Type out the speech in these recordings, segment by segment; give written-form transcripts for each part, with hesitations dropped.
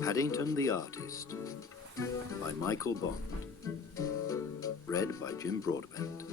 Paddington the Artist by Michael Bond. Read by Jim Broadbent.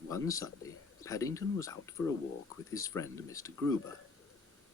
One Sunday, Paddington was out for a walk with his friend Mr. Gruber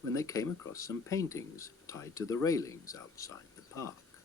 when they came across some paintings tied to the railings outside the park.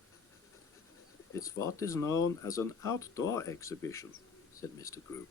"It's what is known as an outdoor exhibition," said Mr. Gruber.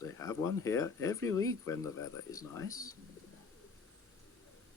"They have one here every week when the weather is nice."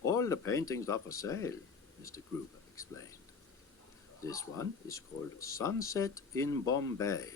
"All the paintings are for sale," Mr. Gruber explained. "This one is called Sunset in Bombay."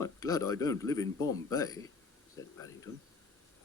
"I'm glad I don't live in Bombay," said Paddington.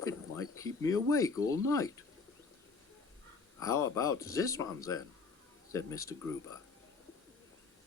"It might keep me awake all night." "How about this one, then?" said Mr. Gruber.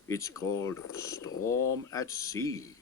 "It's called Storm at Sea."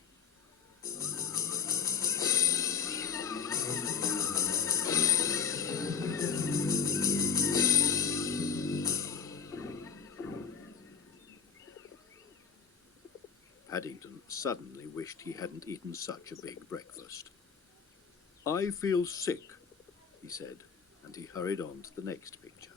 Paddington suddenly wished he hadn't eaten such a big breakfast. "I feel sick," he said, and he hurried on to the next picture.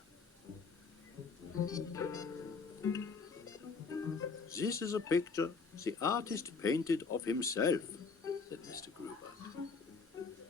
"This is a picture the artist painted of himself," said Mr. Gruber.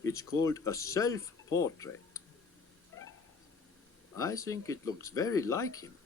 "It's called a self-portrait. I think it looks very like him."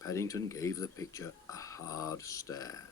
Paddington gave the picture a hard stare.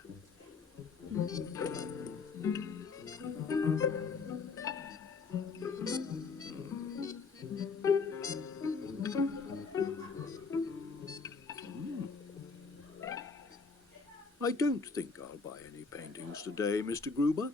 "I don't think I'll buy any paintings today, Mr. Gruber,"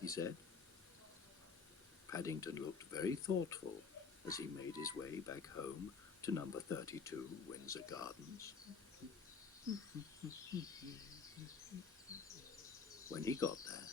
he said. Paddington looked very thoughtful as he made his way back home to number 32 Windsor Gardens. When he got there,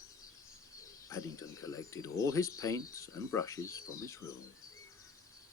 Paddington collected all his paints and brushes from his room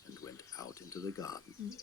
and went out into the garden.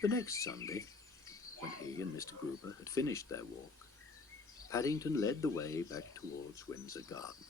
The next Sunday, when he and Mr. Gruber had finished their walk, Paddington led the way back towards Windsor Gardens.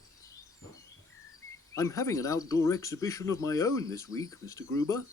"I'm having an outdoor exhibition of my own this week, Mr. Gruber,"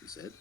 he said.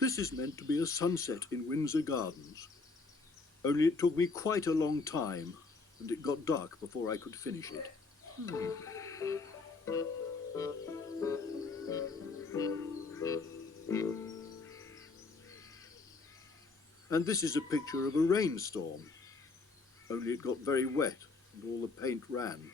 "This is meant to be a sunset in Windsor Gardens. Only it took me quite a long time, and it got dark before I could finish it." "And this is a picture of a rainstorm. Only it got very wet and all the paint ran."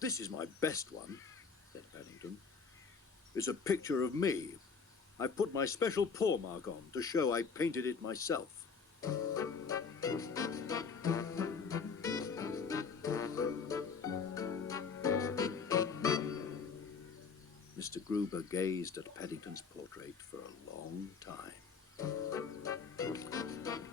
"This is my best one," said Paddington. "It's a picture of me. I put my special paw mark on to show I painted it myself." Mr. Gruber gazed at Paddington's portrait for a long time.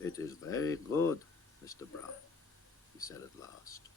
"It is very good, Mr. Brown," he said at last,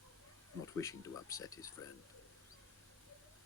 not wishing to upset his friend.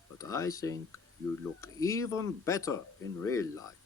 "But I think you look even better in real life."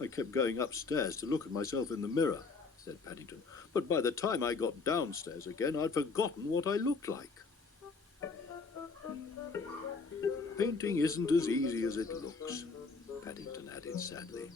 "I kept going upstairs to look at myself in the mirror," said Paddington, "but by the time I got downstairs again, I'd forgotten what I looked like." "Painting isn't as easy as it looks," Paddington added sadly,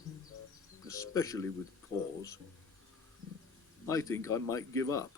"especially with paws. I think I might give up."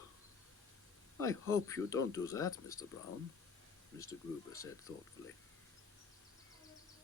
"I hope you don't do that, Mr. Brown," Mr. Gruber said thoughtfully.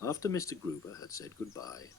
After Mr. Gruber had said goodbye,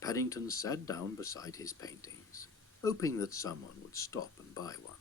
Paddington sat down beside his paintings, hoping that someone would stop and buy one.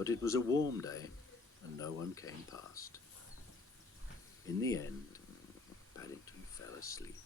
But it was a warm day, and no one came past. In the end, Paddington fell asleep.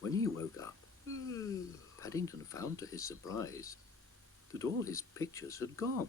When he woke up, Paddington found to his surprise that all his pictures had gone.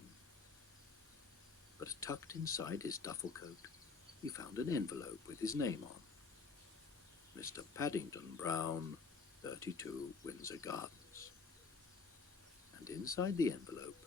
But tucked inside his duffel coat, he found an envelope with his name on. Mr. Paddington Brown, 32 Windsor Gardens. And inside the envelope,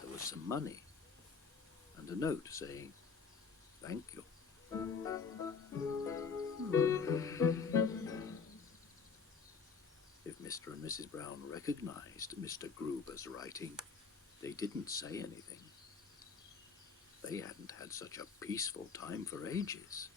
there was some money and a note saying, "Thank you." If Mr. and Mrs. Brown recognized Mr. Gruber's writing, they didn't say anything. They hadn't had such a peaceful time for ages.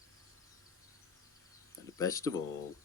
And best of all,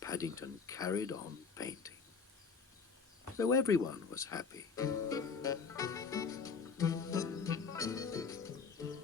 Paddington carried on painting. So everyone was happy.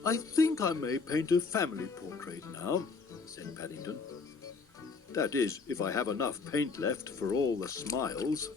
"I think I may paint a family portrait now," said Paddington. "That is, if I have enough paint left for all the smiles."